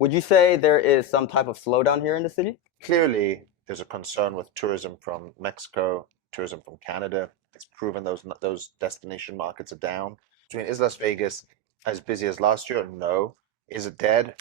Would you say there is some type of slowdown here in the city? Clearly, there's a concern with tourism from Mexico, tourism from Canada. It's proven those destination markets are down. Is Las Vegas as busy as last year? No. Is it dead?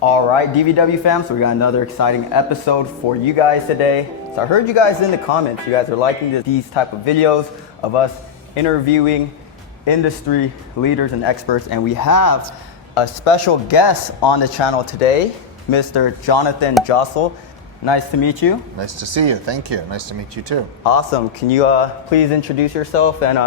All right, DVW fam, so we got another exciting episode for you guys today. So I heard you guys in the comments, you guys are liking these type of videos of us interviewing industry leaders and experts, and we have a special guest on the channel today, Mr. Jonathan Jossel. Nice to meet you. Nice to see you. Thank you. Nice to meet you too. Awesome. Can you please introduce yourself and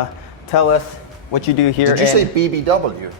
tell us what you do here? Did you say BBW?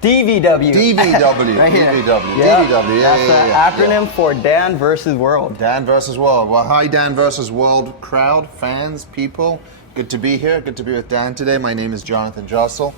DVW. DVW. Right here. DVW. Yeah. DVW. That's the acronym for Dan versus World. Dan versus World. Well, hi, Dan versus World crowd, fans, people. Good to be here. Good to be with Dan today. My name is Jonathan Jossel.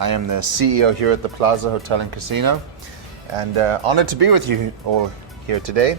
I am the CEO here at the Plaza Hotel and Casino, and honored to be with you all here today.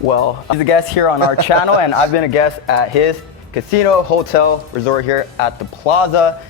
Well, he's a guest here on our channel, and I've been a guest at his casino, hotel, resort here at the Plaza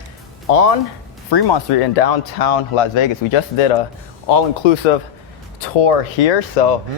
on Fremont Street in downtown Las Vegas. We just did a all-inclusive tour here,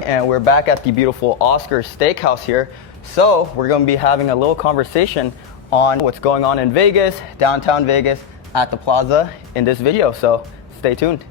and we're back at the beautiful Oscar Steakhouse here. So we're going to be having a little conversation on what's going on in Vegas, downtown Vegas, at the Plaza in this video. So stay tuned.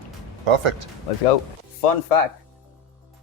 Perfect. Let's go. Fun fact,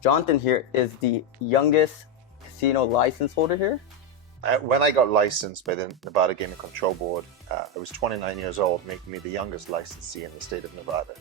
Jonathan here is the youngest casino license holder here. When I got licensed by the Nevada Gaming Control Board, I was 29 years old, making me the youngest licensee in the state of Nevada.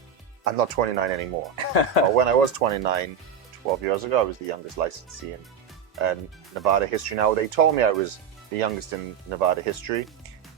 I'm not 29 anymore. But when I was 29, 12 years ago, I was the youngest licensee in Nevada history. Now, they told me I was the youngest in Nevada history,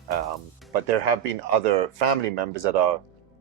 but there have been other family members that are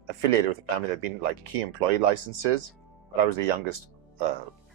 affiliated with the family that have been like key employee licenses, but I was the youngest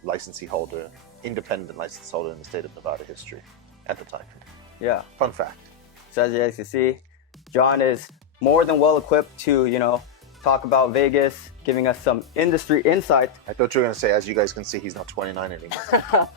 licensee holder, independent license holder in the state of Nevada history at the time. Yeah. Fun fact. So as you guys can see, John is more than well equipped to, talk about Vegas, giving us some industry insight. I thought you were going to say, as you guys can see, he's not 29 anymore.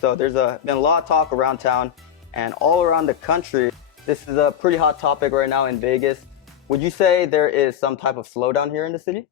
So there's been a lot of talk around town and all around the country. This is a pretty hot topic right now in Vegas. Would you say there is some type of slowdown here in the city?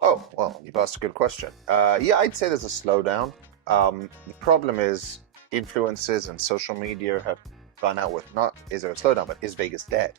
Oh, well, you've asked a good question. Yeah, I'd say there's a slowdown. The problem is influencers and social media have gone out with not is there a slowdown, but is Vegas dead?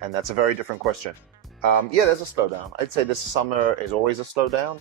And that's a very different question. Yeah, there's a slowdown. I'd say this summer is always a slowdown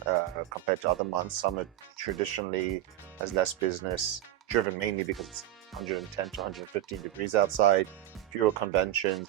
compared to other months. Summer traditionally has less business, driven mainly because it's 110 to 115 degrees outside, fewer conventions.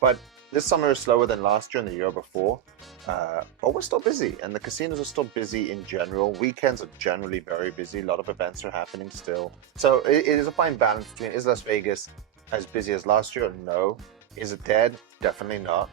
But this summer is slower than last year and the year before, but we're still busy, and the casinos are still busy in general. Weekends are generally very busy. A lot of events are happening still. So it is a fine balance between, is Las Vegas as busy as last year? No. Is it dead? Definitely not.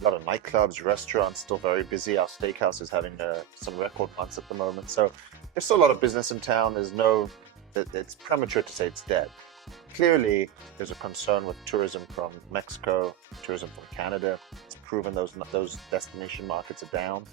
A lot of nightclubs, restaurants, still very busy. Our steakhouse is having some record months at the moment. So there's still a lot of business in town. It's premature to say it's dead. Clearly, there's a concern with tourism from Mexico, tourism from Canada. It's proven those destination markets are down.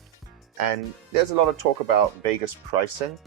And there's a lot of talk about Vegas pricing,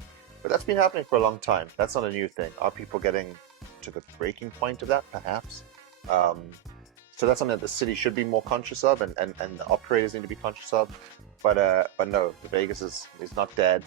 but that's been happening for a long time. That's not a new thing. Are people getting to the breaking point of that? Perhaps. So that's something that the city should be more conscious of, and the operators need to be conscious of. But no, the Vegas is not dead,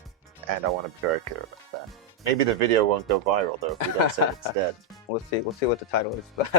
and I want to be very clear about that. Maybe the video won't go viral though if we don't say it's dead. We'll see what the title is. But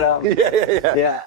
Yeah.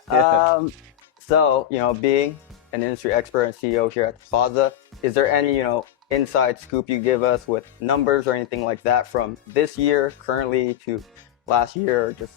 So being an industry expert and CEO here at the Plaza, is there any inside scoop you give us with numbers or anything like that from this year currently to last year, or just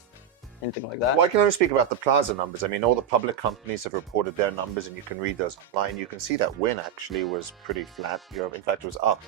anything like that? Well, I can only speak about the Plaza numbers. I mean, all the public companies have reported their numbers, and you can read those online. You can see that win actually was pretty flat. In fact, it was up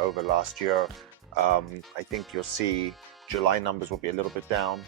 over last year. I think you'll see July numbers will be a little bit down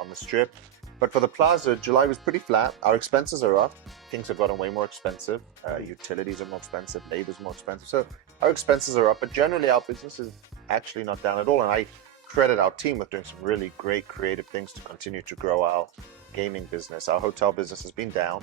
on the Strip. But for the Plaza, July was pretty flat. Our expenses are up. Things have gotten way more expensive. Utilities are more expensive. Labor's more expensive. So our expenses are up. But generally, our business is actually not down at all. And I credit our team with doing some really great creative things to continue to grow our gaming business. Our hotel business has been down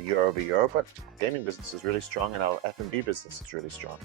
year over year, but gaming business is really strong, and our F&B business is really strong.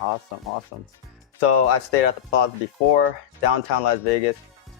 Awesome. So I've stayed at the Plaza before, downtown Las Vegas.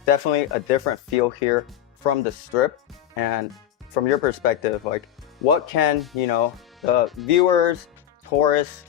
Definitely a different feel here from the Strip. And from your perspective, like, what can the viewers, tourists,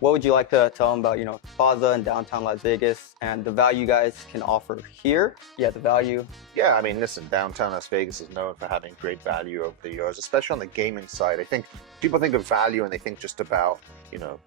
what would you like to tell them about, Plaza in downtown Las Vegas and the value you guys can offer here? Yeah, the value. Yeah, I mean, listen, downtown Las Vegas is known for having great value over the years, especially on the gaming side. I think people think of value and they think just about,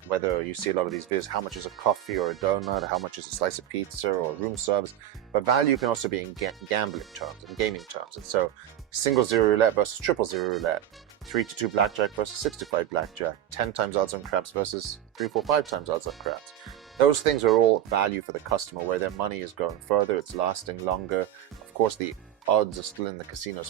whether you see a lot of these videos, how much is a coffee or a donut, or how much is a slice of pizza or room service. But value can also be in gambling terms and gaming terms. And so single zero roulette versus triple zero roulette, 3-2 blackjack versus 6-5 blackjack, 10 times odds on craps versus 3-4-5 times odds on craps. Those things are all value for the customer, where their money is going further, it's lasting longer. Of course, the odds are still in the casino's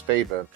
favor,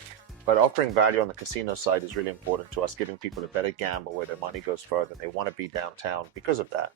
but offering value on the casino side is really important to us, giving people a better gamble where their money goes further, and they want to be downtown because of that.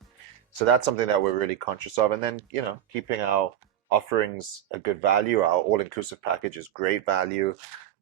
So that's something that we're really conscious of. And then, keeping our offerings a good value. Our all-inclusive package is great value.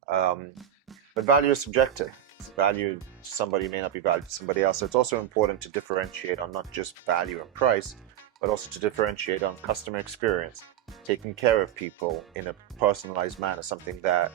But value is subjective. Value to somebody may not be value to somebody else. So it's also important to differentiate on not just value and price, but also to differentiate on customer experience, taking care of people in a personalized manner, something that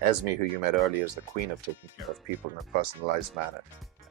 Esme, who you met earlier, is the queen of taking care of people in a personalized manner.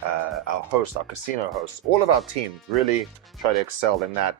Our casino hosts, all of our team really try to excel in that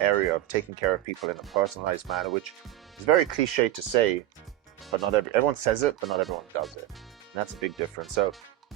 area of taking care of people in a personalized manner, which is very cliche to say, but not everyone says it, but not everyone does it. And that's a big difference. So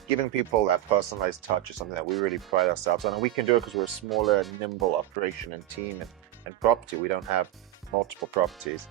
giving people that personalized touch is something that we really pride ourselves on, and we can do it because we're a smaller, nimble operation and team and property. We don't have multiple properties.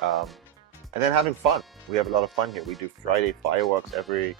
And then having fun. We have a lot of fun here. We do Friday fireworks every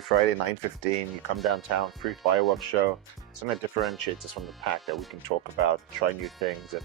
Friday, 9:15. You come downtown, free fireworks show. Something that differentiates us from the pack, that we can talk about, try new things, and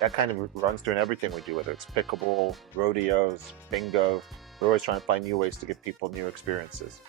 that kind of runs through in everything we do, whether it's pickleball, rodeos, bingo. We're always trying to find new ways to give people new experiences.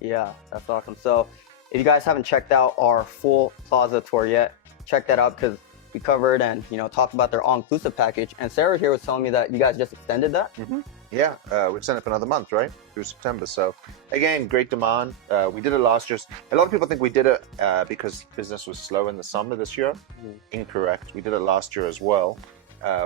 Yeah, that's awesome. So if you guys haven't checked out our full Plaza tour yet, check that out, because we covered and talked about their all-inclusive package. And Sarah here was telling me that you guys just extended that. Mm-hmm. Yeah, we extended it for another month, right? Through September. So again, great demand. We did it last year. A lot of people think we did it because business was slow in the summer this year. Mm-hmm. Incorrect. We did it last year as well.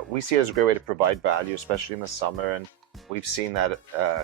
We see it as a great way to provide value, especially in the summer. And we've seen that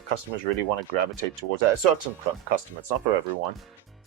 customers really want to gravitate towards that. A certain customer, it's not for everyone.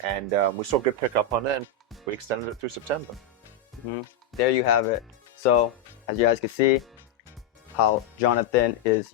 And we saw good pickup on it, and we extended it through September. Mm-hmm. There you have it. So as you guys can see, how Jonathan is,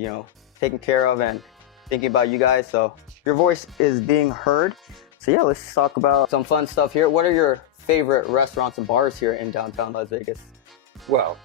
taking care of and thinking about you guys. So your voice is being heard. So yeah, let's talk about some fun stuff here. What are your favorite restaurants and bars here in downtown Las Vegas? Well,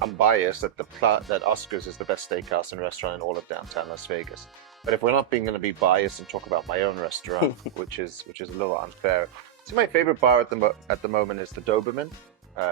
I'm biased that Oscar's is the best steakhouse and restaurant in all of downtown Las Vegas. But if we're not going to be biased and talk about my own restaurant, which is a little unfair. So my favorite bar at the moment is the Doberman.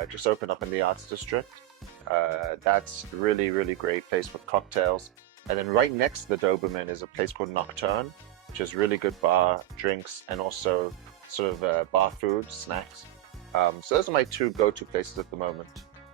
Just opened up in the Arts District. That's a really, really great place for cocktails. And then right next to the Doberman is a place called Nocturne, which is really good bar, drinks, and also sort of bar food, snacks. So those are my two go-to places at the moment.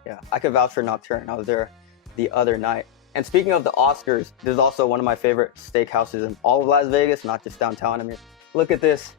Yeah, I could vouch for Nocturne. I was there the other night. And speaking of the Oscars, this is also one of my favorite steakhouses in all of Las Vegas, not just downtown. I mean, look at this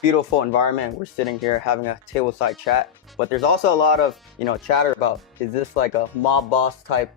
beautiful environment. We're sitting here having a tableside chat, but there's also a lot of chatter about, is this like a mob boss type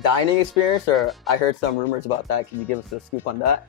dining experience? Or I heard some rumors about that. Can you give us a scoop on that?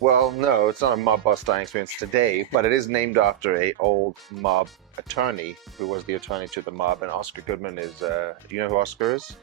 Well, no, it's not a mob boss dining experience today, but it is named after a old mob attorney who was the attorney to the mob. And Oscar Goodman is, do you know who Oscar is?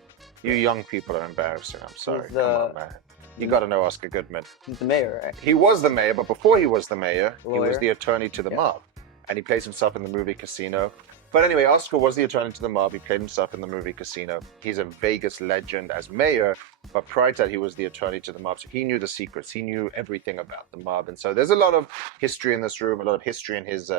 You young people are embarrassing. I'm sorry. Come on, man. You got to know Oscar Goodman. He's the mayor, right? He was the mayor, but before he was the mayor, he was the attorney to the mob. And he plays himself in the movie Casino. But anyway, Oscar was the attorney to the mob. He played himself in the movie Casino. He's a Vegas legend as mayor, but prior to that, he was the attorney to the mob. So he knew the secrets. He knew everything about the mob. And so there's a lot of history in this room, a lot of history in his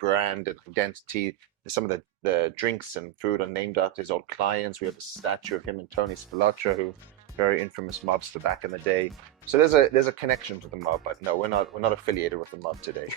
brand and identity. Some of the drinks and food are named after his old clients. We have a statue of him and Tony Spilotro, who very infamous mobster back in the day. So there's a connection to the mob, but no, we're not affiliated with the mob today.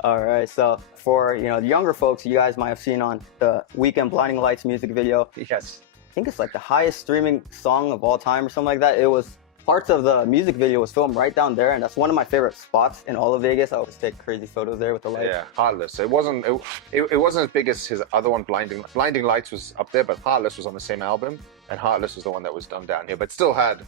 All right, so for the younger folks, you guys might have seen on the Weekend Blinding Lights music video. Yes. I think it's like the highest streaming song of all time or something like that. It was parts of the music video was filmed right down there, and that's one of my favorite spots in all of Vegas. I always take crazy photos there with the lights. Yeah, Heartless. It wasn't as big as his other one, Blinding Lights was up there, but Heartless was on the same album, and Heartless was the one that was done down here, but still had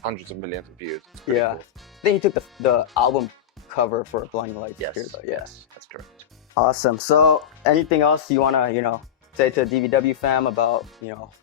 hundreds of millions of views. Yeah. Cool. I think he took the album cover for Blinding Lights. Yes. Here, though. Yeah. Yes, that's correct. Awesome. So anything else you want to, say to DVW fam about,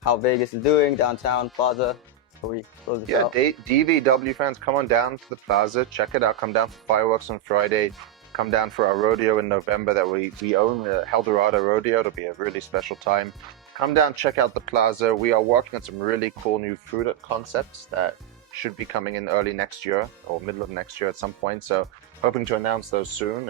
how Vegas is doing, downtown Plaza, before we close this Yeah, out? DVW fans, come on down to the Plaza. Check it out. Come down for fireworks on Friday. Come down for our rodeo in November that we own, the Eldorado Rodeo. It'll be a really special time. Come down, check out the Plaza. We are working on some really cool new food concepts that should be coming in early next year or middle of next year at some point. So hoping to announce those soon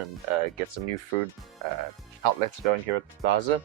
and get some new food outlets going here at the Plaza.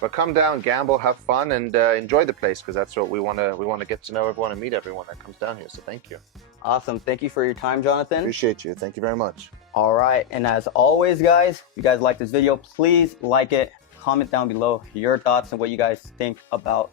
But come down, gamble, have fun, and enjoy the place because that's what we want to. We want to get to know everyone and meet everyone that comes down here. So thank you. Awesome. Thank you for your time, Jonathan. Appreciate you. Thank you very much. All right. And as always, guys, if you guys like this video, please like it. Comment down below your thoughts and what you guys think about,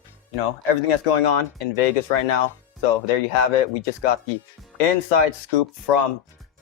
everything that's going on in Vegas right now. So there you have it. We just got the inside scoop from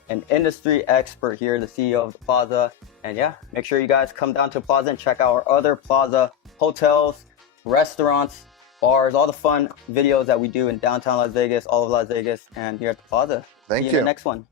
an industry expert here, the CEO of the Plaza. And yeah, make sure you guys come down to Plaza and check out our other Plaza hotels, restaurants, bars, all the fun videos that we do in downtown Las Vegas, all of Las Vegas, and here at the Plaza. Thank See you you. in the next one.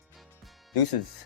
Deuces.